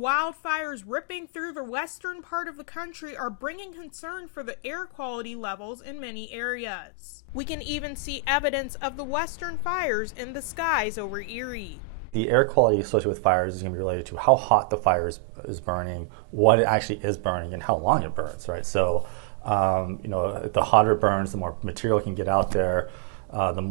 The wildfires ripping through the western part of the country are bringing concern for the air quality levels in many areas. We can even see evidence of the western fires in the skies over Erie. The air quality associated with fires is going to be related to how hot the fire is burning, what it actually is burning, and how long it burns, right? So, the hotter it burns, the more material can get out there. The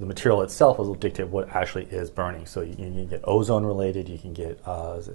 material itself will dictate what actually is burning. So you can get ozone related, you can get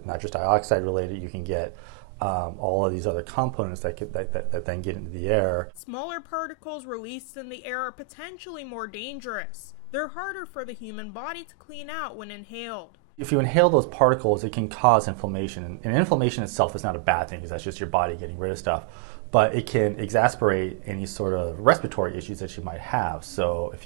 nitrous dioxide related, you can get all of these other components that then get into the air. Smaller particles released in the air are potentially more dangerous. They're harder for the human body to clean out when inhaled. If you inhale those particles, it can cause inflammation. And inflammation itself is not a bad thing because that's just your body getting rid of stuff. But it can exacerbate any sort of respiratory issues that you might have. So if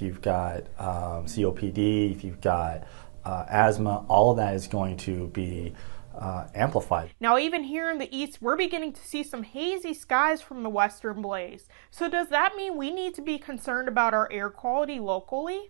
you've got COPD, if you've got asthma, all of that is going to be amplified. Now, even here in the east, we're beginning to see some hazy skies from the western blaze. So does that mean we need to be concerned about our air quality locally?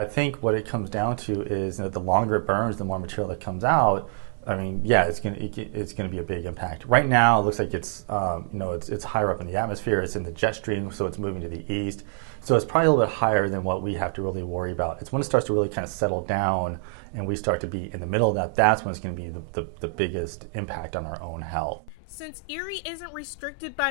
I think what it comes down to is the longer it burns, the more material that comes out. I mean, yeah, it's gonna be a big impact. Right now, it looks like it's higher up in the atmosphere. It's in the jet stream, so it's moving to the east. So it's probably a little bit higher than what we have to really worry about. It's when it starts to really kind of settle down and we start to be in the middle of that. That's when it's going to be the biggest impact on our own health. Since Erie isn't restricted by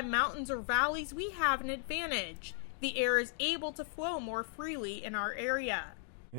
mountains or valleys, we have an advantage. The air is able to flow more freely in our area.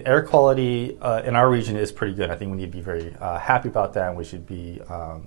Air quality in our region is pretty good. I think we need to be very happy about that, and we should be.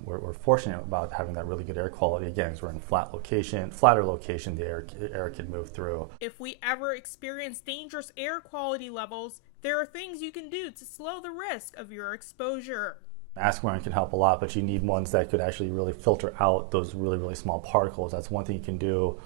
We're fortunate about having that really good air quality. Again, because we're in flatter location, the air can move through. If we ever experience dangerous air quality levels, there are things you can do to slow the risk of your exposure. Mask wearing can help a lot, but you need ones that could actually really filter out those really, really small particles. That's one thing you can do.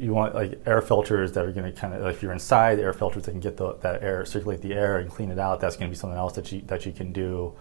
You want like air filters that are going to kind of, if you're inside, air filters that can get that air, circulate the air and clean it out. That's going to be something else that you can do.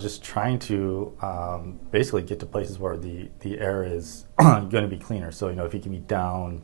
Just trying to basically get to places where the air is going to be cleaner. So if you can be down,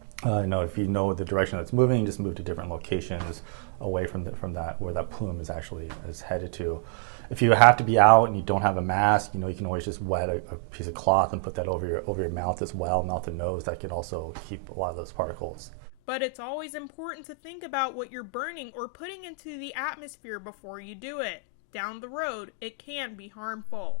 if you know the direction that's moving, just move to different locations away from that where that plume is headed to. If you have to be out and you don't have a mask, you can always just wet a piece of cloth and put that over your mouth as well, mouth and nose. That can also keep a lot of those particles. But it's always important to think about what you're burning or putting into the atmosphere before you do it. Down the road, it can be harmful.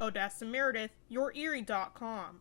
Odessa Meredith, YourErie.com.